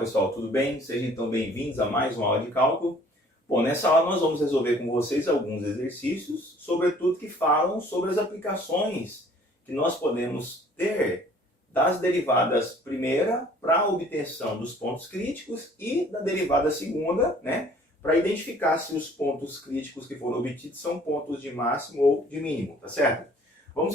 pessoal, tudo bem? Sejam então bem-vindos a mais uma aula de cálculo. Bom, nessa aula nós vamos resolver com vocês alguns exercícios, sobretudo que falam sobre as aplicações que nós podemos ter das derivadas primeira para a obtenção dos pontos críticos e da derivada segunda, né, para identificar se os pontos críticos que foram obtidos são pontos de máximo ou de mínimo, tá certo? Vamos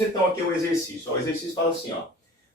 então aqui ao exercício. O exercício fala assim, ó: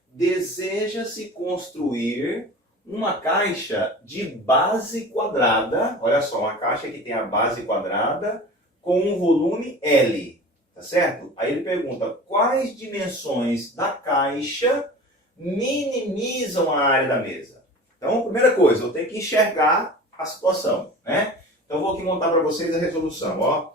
deseja-se construir uma caixa de base quadrada, olha só, uma caixa que tem a base quadrada com um volume L, tá certo? Aí ele pergunta, quais dimensões da caixa minimizam a área da mesa? Então, primeira coisa, eu tenho que enxergar a situação, né? Então, eu vou aqui montar para vocês a resolução, ó.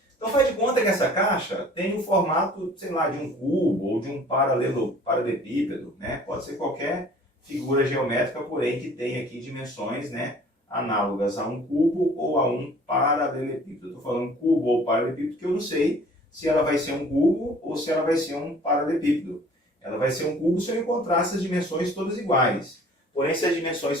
Então, faz de conta que essa caixa tem o formato, sei lá, de um cubo ou de um paralelepípedo, né? Pode ser qualquer figura geométrica, porém que tem aqui dimensões, né, análogas a um cubo ou a um paralelepípedo. Estou falando cubo ou paralelepípedo porque eu não sei se ela vai ser um cubo ou se ela vai ser um paralelepípedo. Ela vai ser um cubo se eu encontrar essas dimensões todas iguais. Porém, se as dimensões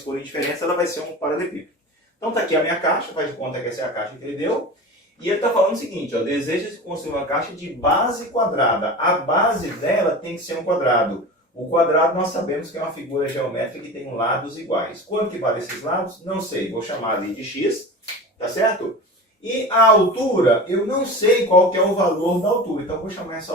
forem diferentes, ela vai ser um paralelepípedo. Então está aqui a minha caixa, faz de conta que essa é a caixa que ele deu. E ele está falando o seguinte, ó, deseja-se construir uma caixa de base quadrada. A base dela tem que ser um quadrado. O quadrado nós sabemos que é uma figura geométrica que tem lados iguais. Quanto que vale esses lados? Não sei, vou chamar ali de x, tá certo? E a altura, eu não sei qual que é o valor da altura, então eu vou chamar essa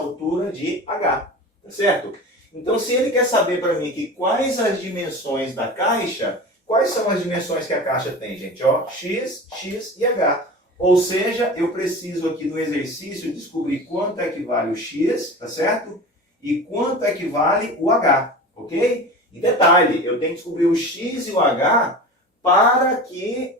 altura de h, tá certo? Então se ele quer saber para mim que quais as dimensões da caixa, quais são as dimensões que a caixa tem, gente? Ó, x, x e h. Ou seja, eu preciso aqui no exercício descobrir quanto é que vale o x, tá certo? E quanto é que vale o h, ok? E detalhe, eu tenho que descobrir o x e o h para que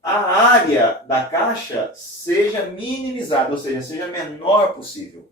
a área da caixa seja minimizada, ou seja, seja a menor possível.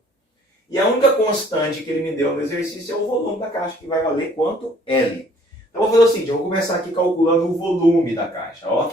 E a única constante que ele me deu no exercício é o volume da caixa, que vai valer quanto? L. Então eu vou fazer o seguinte, eu vou começar aqui calculando o volume da caixa, ó.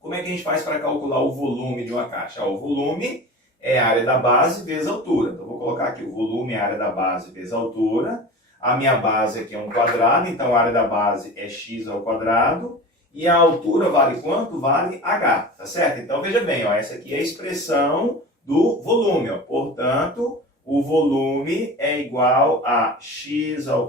Como é que a gente faz para calcular o volume de uma caixa? Ó, o volume é a área da base vezes a altura. Então, eu vou colocar aqui o volume é a área da base vezes a altura. A minha base aqui é um quadrado, então a área da base é x ao quadrado. E a altura vale quanto? Vale h, tá certo? Então, veja bem, ó, essa aqui é a expressão do volume. Ó. Portanto, o volume é igual a x ao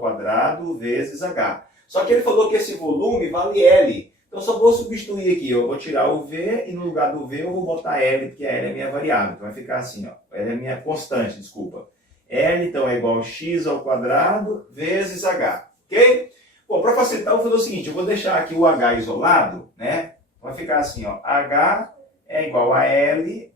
quadrado vezes h. Só que ele falou que esse volume vale L. Então, só vou substituir aqui, eu vou tirar o V e no lugar do V eu vou botar L, porque a L é minha variável. Então, vai ficar assim, ó, L é minha constante, desculpa. L, então, é igual a x ao quadrado vezes h, ok? Bom, para facilitar, eu vou fazer o seguinte, eu vou deixar aqui o h isolado, né? Vai ficar assim, ó, h é igual a L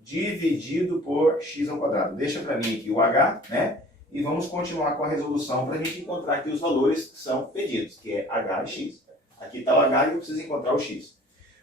dividido por x ao quadrado. Deixa para mim aqui o h, né? E vamos continuar com a resolução para a gente encontrar aqui os valores que são pedidos, que é h e x. Aqui está o h e eu preciso encontrar o x.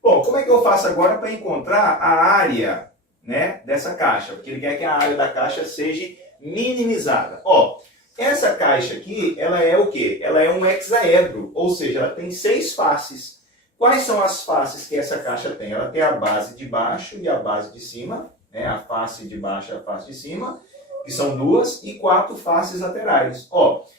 Bom, como é que eu faço agora para encontrar a área, né, dessa caixa? Porque ele quer que a área da caixa seja minimizada. Ó, essa caixa aqui, ela é o quê? Ela é um hexaedro, ou seja, ela tem 6 faces. Quais são as faces que essa caixa tem? Ela tem a base de baixo e a base de cima, né, a face de baixo e a face de cima, que são 2, e 4 faces laterais. Ó,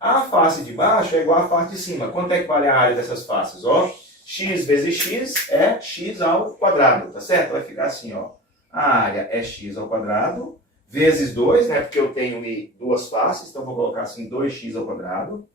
a face de baixo é igual à face de cima. Quanto é que vale a área dessas faces? Ó, x vezes x é x ao quadrado, tá certo? Vai ficar assim, ó. A área é x ao quadrado vezes 2, né? Porque eu tenho duas faces, então vou colocar assim 2x ao quadrado.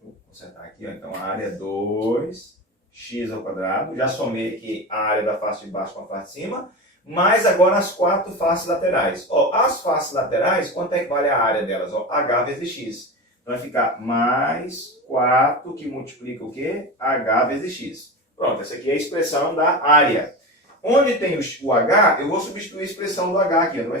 Vou consertar aqui, ó. Então a área é 2x ao quadrado. Já somei aqui a área da face de baixo com a face de cima. Mas agora as 4 faces laterais. Ó, as faces laterais, quanto é que vale a área delas? Ó, h vezes x. Então vai ficar mais 4 que multiplica o quê? h vezes x. Pronto, essa aqui é a expressão da área. Onde tem o h, eu vou substituir a expressão do h aqui. Ó. Vai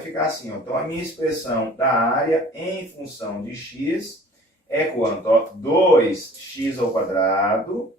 ficar assim. Ó. Então a minha expressão da área em função de x é quanto? Ó, 2x ao quadrado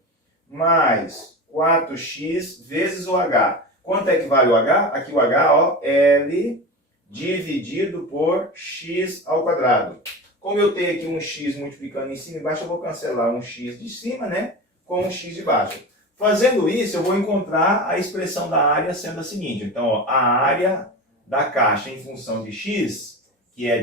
mais 4x vezes o h. Quanto é que vale o h? Aqui o h, ó, L dividido por x ao quadrado. Como eu tenho aqui um x multiplicando em cima e embaixo, eu vou cancelar um x de cima, né, com um x de baixo. Fazendo isso, eu vou encontrar a expressão da área sendo a seguinte. Então, ó, a área da caixa em função de x, que é a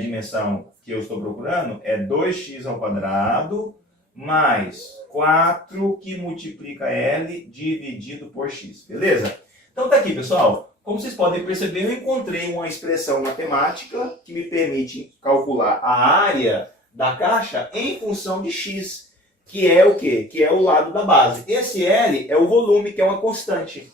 dimensão que eu estou procurando, é 2x ao quadrado mais 4 que multiplica L dividido por X. Beleza? Então tá aqui, pessoal. Como vocês podem perceber, eu encontrei uma expressão matemática que me permite calcular a área da caixa em função de X, que é o quê? Que é o lado da base. Esse L é o volume, que é uma constante.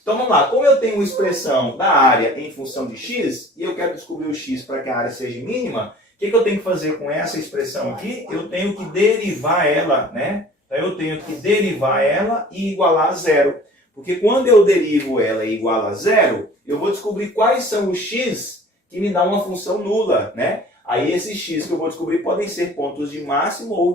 Então vamos lá, como eu tenho uma expressão da área em função de X, e eu quero descobrir o X para que a área seja mínima, o que eu tenho que fazer com essa expressão aqui? Eu tenho que derivar ela, né? Então eu tenho que derivar ela e igualar a zero. Porque quando eu derivo ela e igualo a zero, eu vou descobrir quais são os x que me dá uma função nula, né? Aí esses x que eu vou descobrir podem ser pontos de máximo ou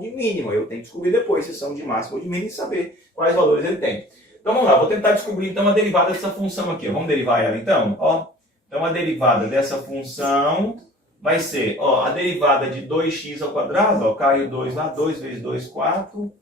de mínimo. Eu tenho que descobrir depois se são de máximo ou de mínimo e saber quais valores ele tem. Então vamos lá, vou tentar descobrir então a derivada dessa função aqui. Vamos derivar ela então? Ó, então a derivada dessa função vai ser, ó, a derivada de 2x ao quadrado, ó, cai o 2 lá, 2 vezes 2, 4,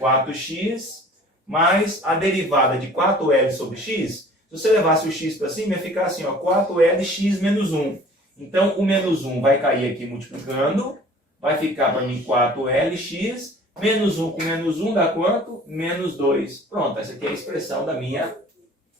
4x, mais a derivada de 4L sobre x. Se você levasse o x para cima, ia ficar assim, ó, 4Lx menos 1. Então o menos 1 vai cair aqui multiplicando, vai ficar para mim 4Lx, menos 1 com menos 1 dá quanto? Menos 2. Pronto, essa aqui é a expressão da minha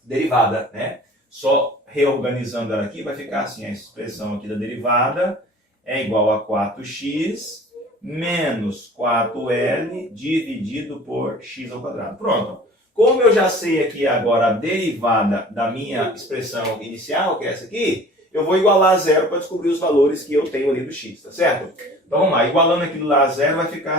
derivada, né? Só reorganizando ela aqui, vai ficar assim, a expressão aqui da derivada é igual a 4x menos 4L dividido por x ao quadrado. Pronto. Como eu já sei aqui agora a derivada da minha expressão inicial, que é essa aqui, eu vou igualar a zero para descobrir os valores que eu tenho ali do x, tá certo? Então vamos lá, igualando aquilo lá a zero vai ficar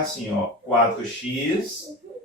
assim, ó, 4x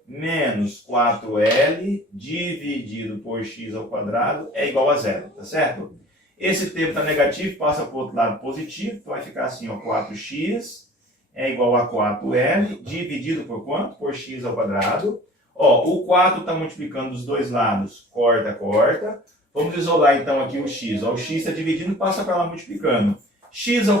menos 4L dividido por x ao quadrado é igual a zero, tá certo? Esse termo está negativo, passa para o outro lado positivo, então vai ficar assim, ó, 4x é igual a 4L dividido por quanto? Por x ao quadrado. Ó, o 4 está multiplicando dos dois lados, corta, corta. Vamos isolar então aqui o x. Ó, o x está dividindo, passa para lá multiplicando. X ao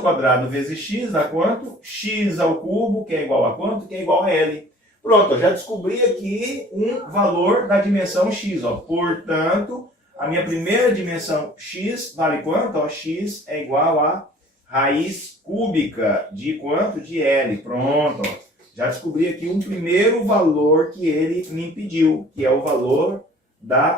quadrado vezes x dá quanto? X ao cubo, que é igual a quanto? Que é igual a L. Pronto, eu já descobri aqui um valor da dimensão x. Ó. Portanto, a minha primeira dimensão x vale quanto? Ó, x é igual a raiz cúbica de quanto? De L. Pronto, ó. Já descobri aqui um primeiro valor que ele me pediu, que é o valor da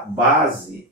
base.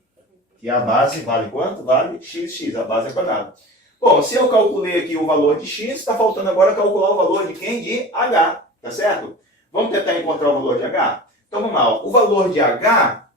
Que a base vale quanto? Vale xx, a base é quadrada. Bom, se eu calculei aqui o valor de x, está faltando agora calcular o valor de quem? De h, tá certo? Vamos tentar encontrar o valor de h? Então vamos lá, ó. O valor de h,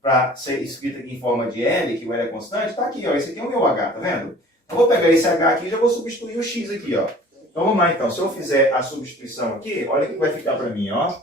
para ser escrito aqui em forma de L, que o L é constante, está aqui, ó. Esse aqui é o meu h, tá vendo? Eu vou pegar esse h aqui e já vou substituir o x aqui, ó. Então vamos lá então, se eu fizer a substituição aqui, olha o que vai ficar para mim, ó.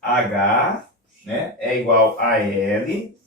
H, né, é igual a L,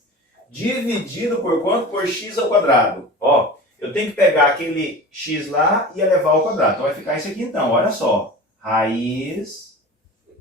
dividido por quanto? Por x ao quadrado. Ó, eu tenho que pegar aquele x lá e elevar ao quadrado. Então vai ficar isso aqui então, olha só. Raiz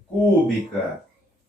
cúbica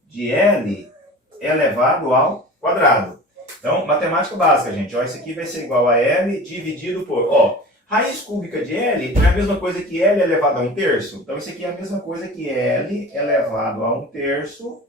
de L elevado ao quadrado. Então, matemática básica, gente. Ó, isso aqui vai ser igual a L dividido por... Ó, raiz cúbica de L não é a mesma coisa que L elevado a 1/3? Então, isso aqui é a mesma coisa que L elevado a 1/3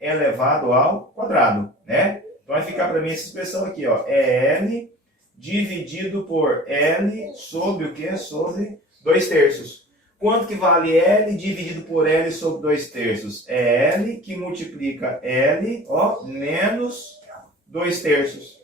elevado ao quadrado, né? Então, vai ficar para mim essa expressão aqui, ó. É L dividido por L sobre o quê? Sobre 2/3. Quanto que vale L dividido por L sobre 2/3? É L que multiplica L, ó, menos 2/3.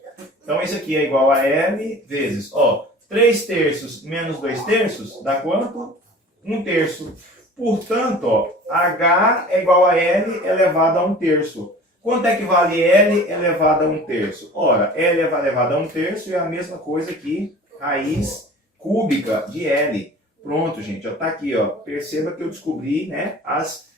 Então, isso aqui é igual a L vezes, ó, 3/3 menos 2/3 dá quanto? 1/3. Portanto, ó, H é igual a L elevado a 1/3. Quanto é que vale L elevado a 1/3? Ora, L elevado a 1/3 é a mesma coisa que raiz cúbica de L. Pronto, gente, ó, tá aqui, ó. Perceba que eu descobri, né, as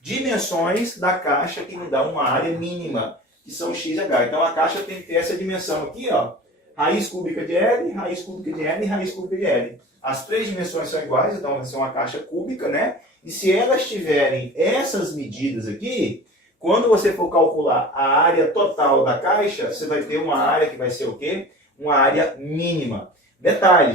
dimensões da caixa que me dá uma área mínima, que são xh. Então a caixa tem que ter essa dimensão aqui, ó. Raiz cúbica de L, raiz cúbica de L e raiz cúbica de L. As três dimensões são iguais, então vai ser uma caixa cúbica, né? E se elas tiverem essas medidas aqui, quando você for calcular a área total da caixa, você vai ter uma área que vai ser o quê? Uma área mínima. Detalhe,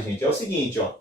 gente, é o seguinte, ó.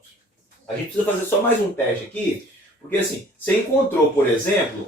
A gente precisa fazer só mais um teste aqui, porque assim, você encontrou, por exemplo,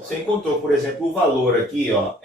o valor aqui, ó,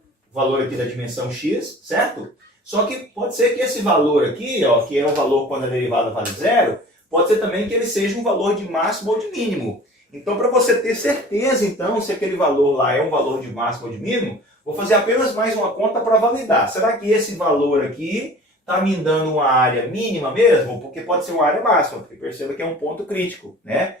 o valor aqui da dimensão x, certo? Só que pode ser que esse valor aqui, ó, que é o valor quando a derivada vale zero, pode ser também que ele seja um valor de máximo ou de mínimo. Então, para você ter certeza, então, se aquele valor lá é um valor de máximo ou de mínimo, vou fazer apenas mais uma conta para validar. Será que esse valor aqui está me dando uma área mínima mesmo? Porque pode ser uma área máxima, porque perceba que é um ponto crítico, né?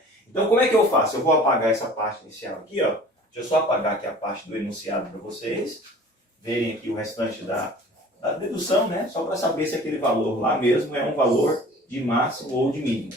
Então, como é que eu faço? Eu vou apagar essa parte inicial aqui, ó. Deixa eu só apagar aqui a parte do enunciado para vocês verem aqui o restante da dedução, né? Só para saber se aquele valor lá mesmo é um valor de máximo ou de mínimo.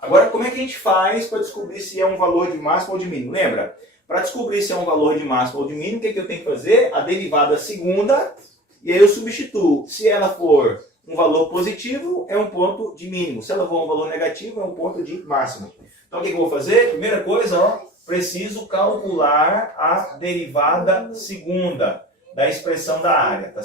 Agora, como é que a gente faz para descobrir se é um valor de máximo ou de mínimo? Lembra? Para descobrir se é um valor de máximo ou de mínimo, o que eu tenho que fazer? A derivada segunda, e aí eu substituo. Se ela for um valor positivo, é um ponto de mínimo. Se ela for um valor negativo, é um ponto de máximo. Então, o que eu vou fazer? Primeira coisa, ó, preciso calcular a derivada segunda da expressão da área, tá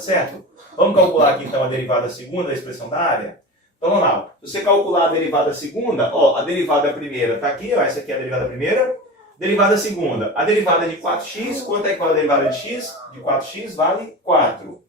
certo? Vamos calcular aqui, então, a derivada segunda da expressão da área? Então, vamos lá. Se você calcular a derivada segunda, ó, a derivada primeira está aqui, ó, essa aqui é a derivada primeira. Derivada segunda, a derivada de 4x, quanto é igual a derivada de x? De 4x vale 4.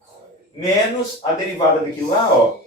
Menos a derivada daquilo lá, ó,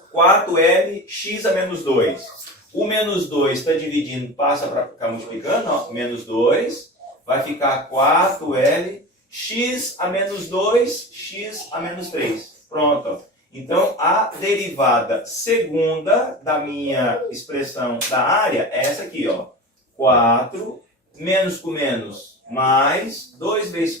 4lx a menos 2. O menos 2 está dividindo, passa para ficar multiplicando, ó, menos 2, vai ficar 4lx a menos 2, x a menos 3. Pronto, ó. Então, a derivada segunda da minha expressão da área é essa aqui, ó. 4, menos com menos, mais 2 vezes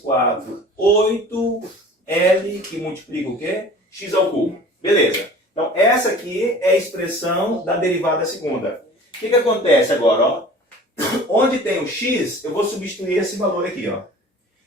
4, 8, L, que multiplica o quê? X ao cubo. Beleza. Então, essa aqui é a expressão da derivada segunda. O que acontece agora? Ó? Onde tem o x, eu vou substituir esse valor aqui. Ó.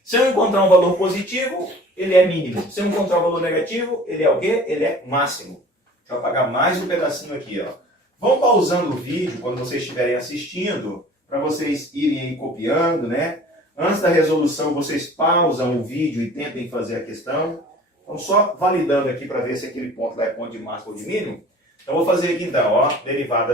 Se eu encontrar um valor positivo, ele é mínimo. Se eu encontrar um valor negativo, ele é o quê? Ele é máximo. Deixa eu apagar mais um pedacinho aqui. Ó. Vão pausando o vídeo quando vocês estiverem assistindo, para vocês irem aí copiando, né? Antes da resolução, vocês pausam o vídeo e tentem fazer a questão. Então, só validando aqui para ver se aquele ponto lá é ponto de máximo ou de mínimo. Então, vou fazer aqui, então, ó, derivada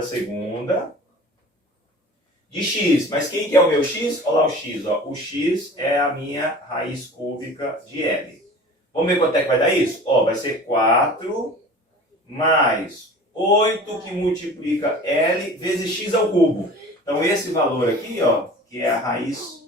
segunda de x. Mas quem que é o meu x? Olha lá o x, ó. O x é a minha raiz cúbica de L. Vamos ver quanto é que vai dar isso? Ó, vai ser 4 mais 8 que multiplica L vezes x ao cubo. Então, esse valor aqui, ó, que é a raiz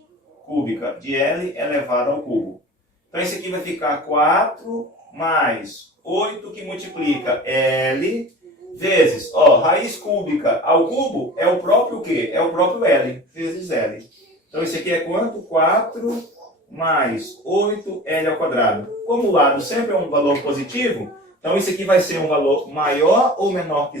cúbica de L elevado ao cubo. Então, esse aqui vai ficar 4 mais 8 que multiplica L vezes, ó, raiz cúbica ao cubo é o próprio quê? É o próprio L, vezes L. Então, esse aqui é quanto? 4 mais 8L ao quadrado. Como o lado sempre é um valor positivo, então esse aqui vai ser um valor maior ou menor que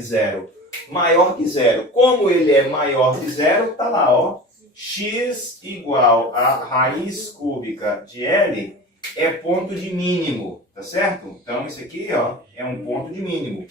zero? Maior que zero. Como ele é maior que zero, tá lá, ó. X igual a raiz cúbica de L é ponto de mínimo, tá certo? Então, isso aqui, ó, é um ponto de mínimo.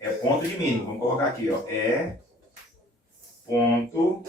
É ponto de mínimo. Vamos colocar aqui, ó. É ponto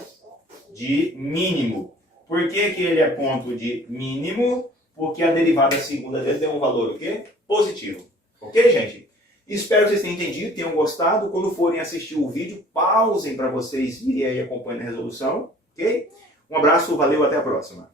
de mínimo. Por que que ele é ponto de mínimo? Porque a derivada segunda dele deu um valor, o quê? Positivo. Ok, gente? Espero que vocês tenham entendido, tenham gostado. Quando forem assistir o vídeo, pausem para vocês irem aí acompanhando a resolução. Ok? Um abraço, valeu, até a próxima.